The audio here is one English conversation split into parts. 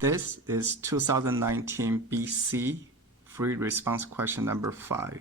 This is 2019 BC free response question number 5.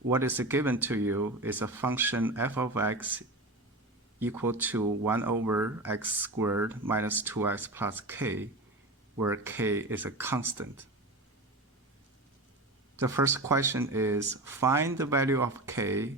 What is given to you is a function f of x equal to 1 over x squared minus 2x plus k, where k is a constant. The first question is find the value of k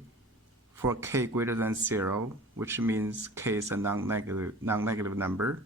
for k greater than 0, which means k is a non-negative number,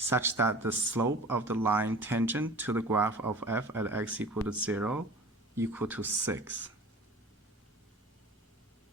such that the slope of the line tangent to the graph of f at x equal to 0 equal to 6.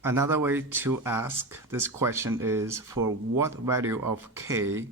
Another way to ask this question is for what value of k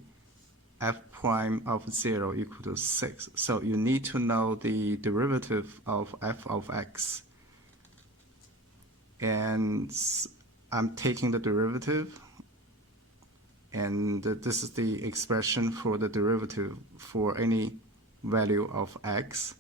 f prime of 0 equal to 6. So you need to know the derivative of f of x. And I'm taking the derivative, and this is the expression for the derivative for any value of x.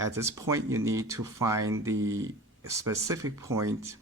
At this point, you need to find the specific point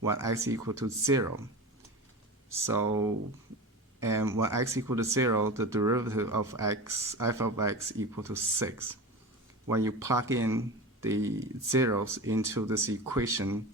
when x equal to 0. So, and when x equal to 0, the derivative of x, f of x equal to 6. When you plug in the zeros into this equation,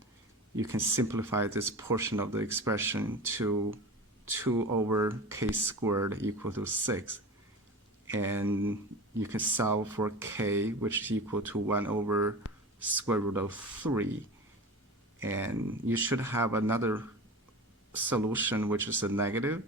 you can simplify this portion of the expression to 2 over k squared equal to 6. And you can solve for k, which is equal to 1 over square root of 3. And you should have another solution, which is a negative,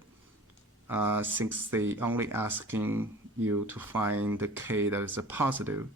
since they only asking you to find the k that is a positive.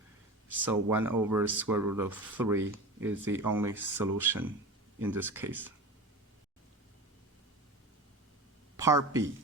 So 1 over square root of 3 is the only solution in this case. Part B.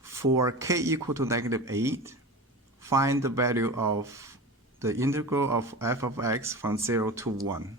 For k equal to -8, find the value of the integral of f of x from 0 to 1.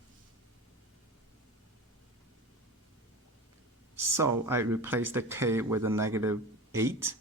So I replace the k with a -8.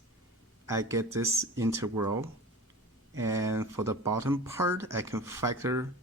I get this integral. And for the bottom part, I can factor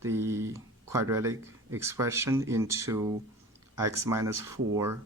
the quadratic expression into x minus 4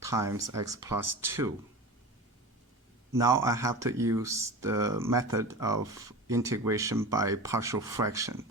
times x plus 2. Now I have to use the method of integration by partial fractions.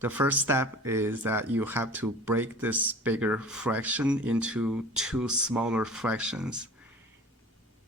The first step is that you have to break this bigger fraction into 2 smaller fractions.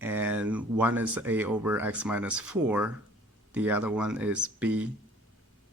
And one is a over x minus 4, the other one is b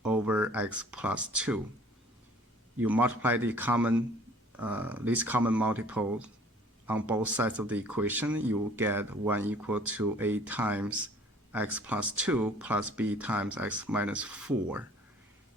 over x plus 2. You multiply the least common multiples on both sides of the equation. You will get 1 equal to a times x plus 2 plus b times x minus 4.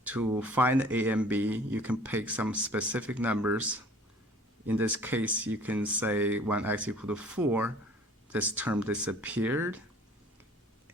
To find a and b, you can pick some specific numbers. In this case, you can say when x equal to 4, this term disappeared,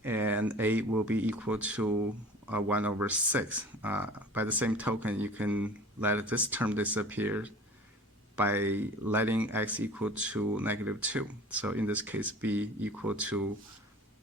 and a will be equal to 1 over 6. By the same token, you can let this term disappear by letting x equal to -2. So in this case, b equal to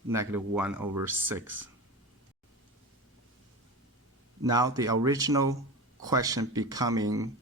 -1 over 6. Now the original question becoming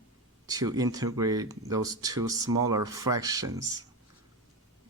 to integrate those 2 smaller fractions.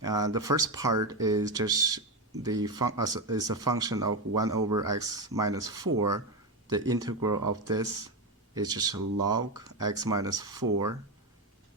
The first part is just is a function of 1 over x minus 4. The integral of this is just log x minus 4.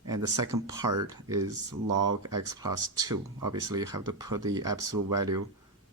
And the second part is log x plus 2. Obviously, you have to put the absolute value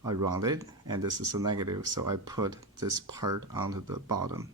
around it, and this is a negative, so I put this part onto the bottom.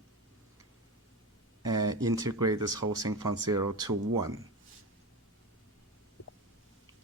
And integrate this whole thing from 0 to 1.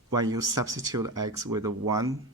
When you substitute x with a 1,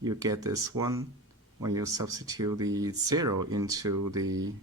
you get this one. When you substitute the 0 into the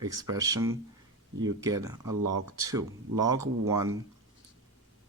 expression, you get a log 2. Log 1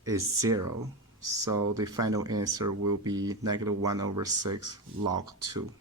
is 0, so the final answer will be -1 over 6 log 2.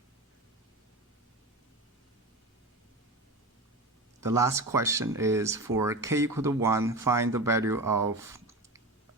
The last question is for k equal to 1, find the value of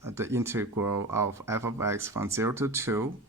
the integral of f of x from 0 to 2,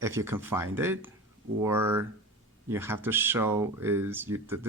if you can find it, or you have to show that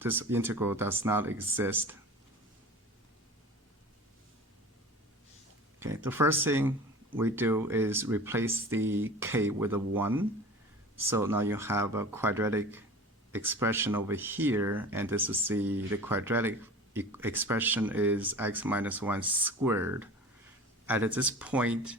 this integral does not exist. Okay, the first thing we do is replace the k with a 1. So now you have a quadratic expression over here, and this is the quadratic expression is x minus 1 squared. At this point,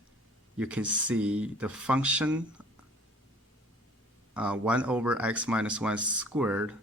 you can see the function 1 over x minus 1 squared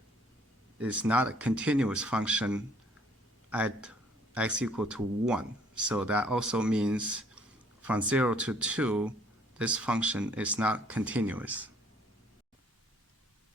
is not a continuous function at x equal to 1. So that also means from 0 to 2, this function is not continuous.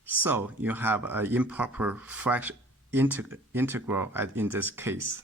So you have an improper fraction integral in this case.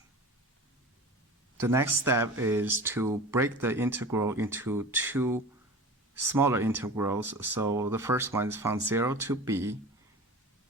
The next step is to break the integral into two smaller integrals. So the first one is from 0 to b,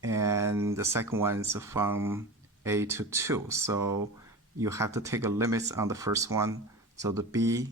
and the second one is from a to 2. So you have to take a limits on the first one. So the b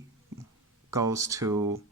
goes to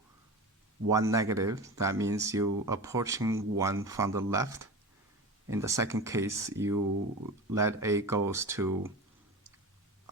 1 negative. That means you approaching 1 from the left. In the second case, you let a goes to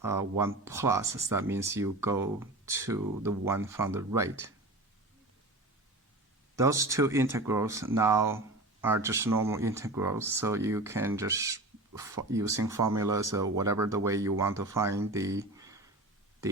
1 plus. So that means you go to the 1 from the right. Those two integrals now are just normal integrals, so you can just using formulas or whatever the way you want to find the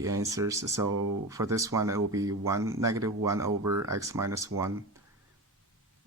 answers. So for this one, it will be negative 1 over x minus 1.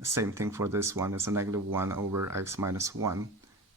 Same thing for this one, it's a negative 1 over x minus 1.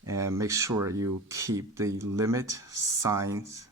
And make sure you keep the limit signs,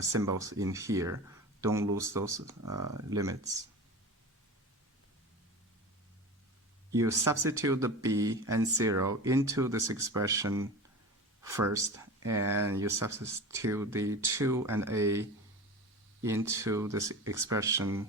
symbols in here. Don't lose those limits. You substitute the b and 0 into this expression first, and you substitute the 2 and a into this expression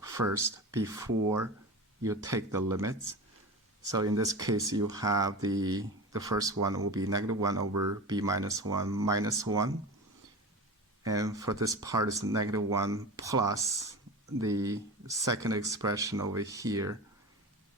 first before you take the limits. So in this case, you have the first one will be negative 1 over b minus 1 minus 1. And for this part is negative 1 plus the second expression over here.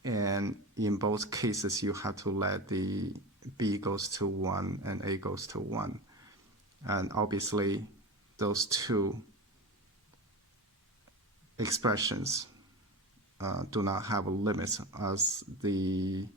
And in both cases, you have to let the b goes to 1 and a goes to 1. And obviously, those two expressions do not have a limit as the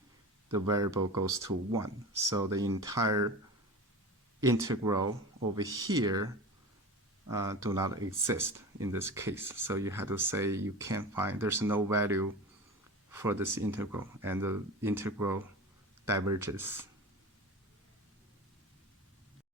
variable goes to 1. So the entire integral over here do not exist in this case. So you have to say you can't find, there's no value for this integral, and the integral diverges.